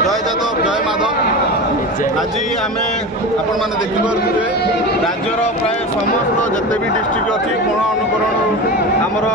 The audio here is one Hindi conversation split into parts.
जय जादव जय माधव। आज आम आपण मैंने देखिपे राज्यर प्राय समस्त जिते भी डिस्ट्रिक्ट अच्छी कोण अनुकरण आमर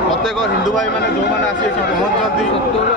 प्रत्येक हिंदू भाई मैंने जो मैंने आसी पहुँचती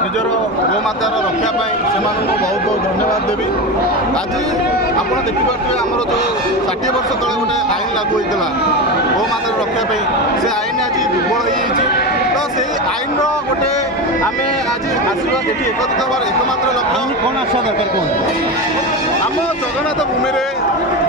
निजर गोमातार रक्षापी से बहुत बहुत धन्यवाद देवी। आज आप देखिपे आमर जो 60 वर्ष तले गोटे आईन लागू होता गोमातार रक्षापी से आईन आज दुर्बल हो तो से आईन गोटे आम आज आसवा ये एकत्रित हमार एकमात्र लक्ष्य कौन आसा दरकार आम जगन्नाथ भूमि में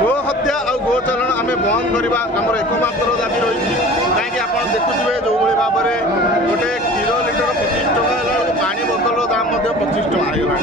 गो हत्या और गो चालन आम बंद करवा आमर एकमात्र दाबी रही कहीं आप देखुए जो भाव में गोटे क्षीर लिटर 25 टका है पानी बोतल दाम 25 टका होगा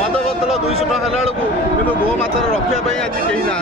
मद बोतल 200 टका है कि गोमातार रक्षापी आज कहीं ना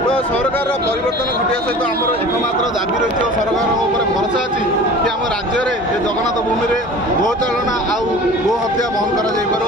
तो सरकार परिवर्तन घटिया सहित आमर एकमात्र दाबी रही सरकार भरोसा अच्छी कि आम राज्य में जगन्नाथ भूमि में गो चालना आउ गो हत्या बंद कर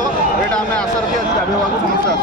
आम आशा रखी आज दाबी होगा समस्या आस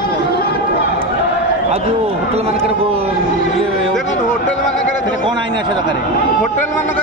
आज होटेल मानकर देखो होटेल मानक कौन आईन आसा दरकार होटेल मानक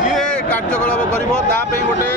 जी कार्यकलाप कर गोटे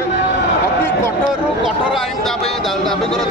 अति कठोर कठोर आईन दाबी कर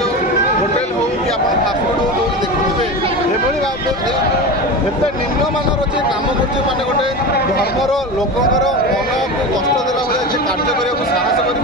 होटेल हो कि आप फास्टफुड हो जो देखुए एत निम्नमानर जी कम कर गोटे धर्मर लोकंर मन को कष्ट देला भाई कार्य करने साहस कर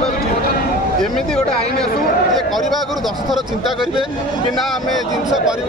एमती गोटे आईन आसू जे करने आगु 10 थर चिंता करेंगे कि ना आम जिनस कर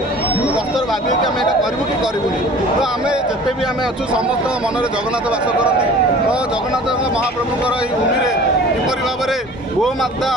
10 थर भावे कि आम यहाँ करूँ कि करूनी तो आम जिते भी आम अच्छु समस्त मन में जगन्नाथ बास करती तो जगन्नाथ महाप्रभुंर ये भूमि में किपर भाव में गोमाता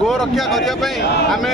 गो रक्षा करने आम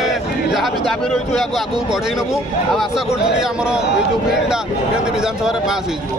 जहाँ भी दाबी रही है आगू बढ़ई नबू आशा करूँ आमर ये जो बिलटा केमती विधानसभा पास हो।